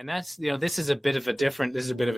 And that's, this is a bit of a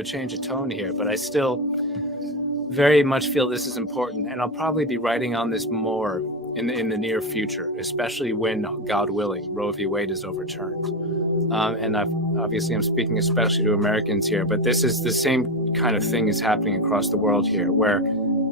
change of tone here, but I still very much feel this is important. And I'll probably be writing on this more in the near future, especially when, God willing, Roe v. Wade is overturned. And I'm speaking especially to Americans here, but this is the same kind of thing is happening across the world here, where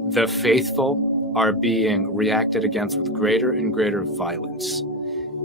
the faithful are being reacted against with greater and greater violence.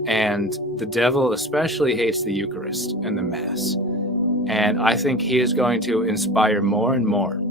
And the devil especially hates the Eucharist and the Mass. And I think he is going to inspire more and more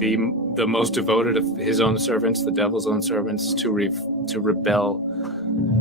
the most devoted of his own servants, the devil's own servants, to rebel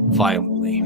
violently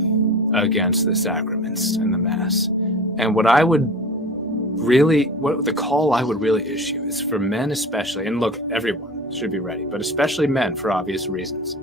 against the sacraments and the Mass. And the call I would really issue is for men especially, and look, everyone should be ready, but especially men for obvious reasons.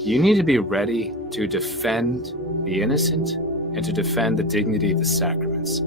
You need to be ready to defend the innocent and to defend the dignity of the sacraments.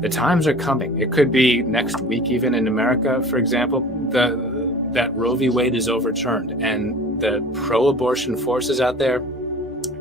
The times are coming. It could be next week, even in America, for example, that Roe v. Wade is overturned, and the pro-abortion forces out there,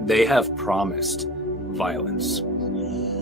they have promised violence.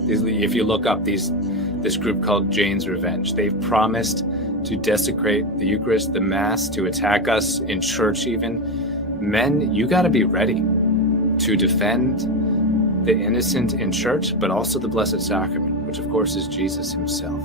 If you look up this group called Jane's Revenge, they've promised to desecrate the Eucharist, the Mass, to attack us in church even. Men, you got to be ready to defend the innocent in church, but also the Blessed Sacrament, which of course is Jesus himself.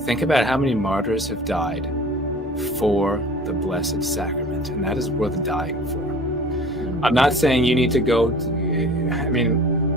Think about how many martyrs have died for the Blessed Sacrament, and that is worth dying for. I'm not saying you need to go,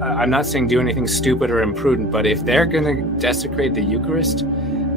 I'm not saying do anything stupid or imprudent, but if they're going to desecrate the Eucharist,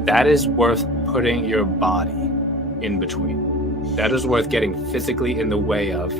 that is worth putting your body in between. That is worth getting physically in the way of,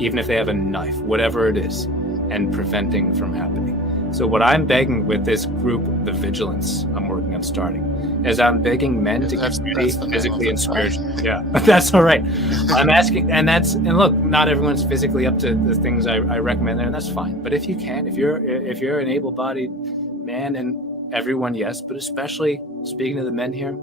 even if they have a knife, whatever it is, and preventing from happening. So what I'm begging with this group, the Vigilance I'm working on starting, is I'm begging men to get ready physically and spiritually. Yeah, that's all right. I'm asking, and look, not everyone's physically up to the things I recommend there, and that's fine. But if you can, if you're an able-bodied man, and everyone, yes, but especially speaking to the men here,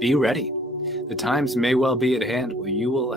be ready. The times may well be at hand where you will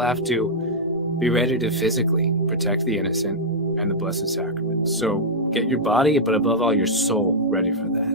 have to be ready to physically protect the innocent and the Blessed Sacrament. So get your body, but above all, your soul ready for that.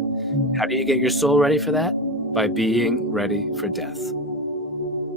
How do you get your soul ready for that? By being ready for death.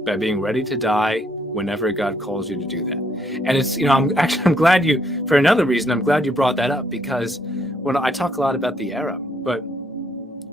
By being ready to die whenever God calls you to do that. And it's, I'm glad for another reason, I'm glad you brought that up, because when I talk a lot about the era, but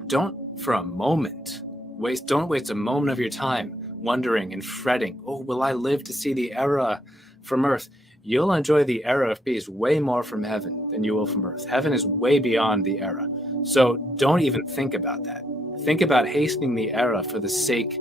don't for a moment waste a moment of your time wondering and fretting, oh, will I live to see the era from earth? You'll enjoy the era of peace way more from heaven than you will from earth. Heaven is way beyond the era. So don't even think about that. Think about hastening the era for the sake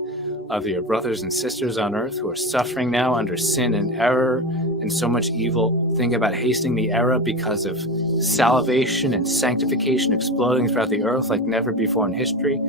of your brothers and sisters on earth who are suffering now under sin and error and so much evil. Think about hastening the era because of salvation and sanctification exploding throughout the earth like never before in history.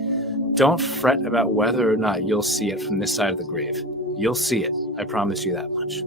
Don't fret about whether or not you'll see it from this side of the grave. You'll see it. I promise you that much.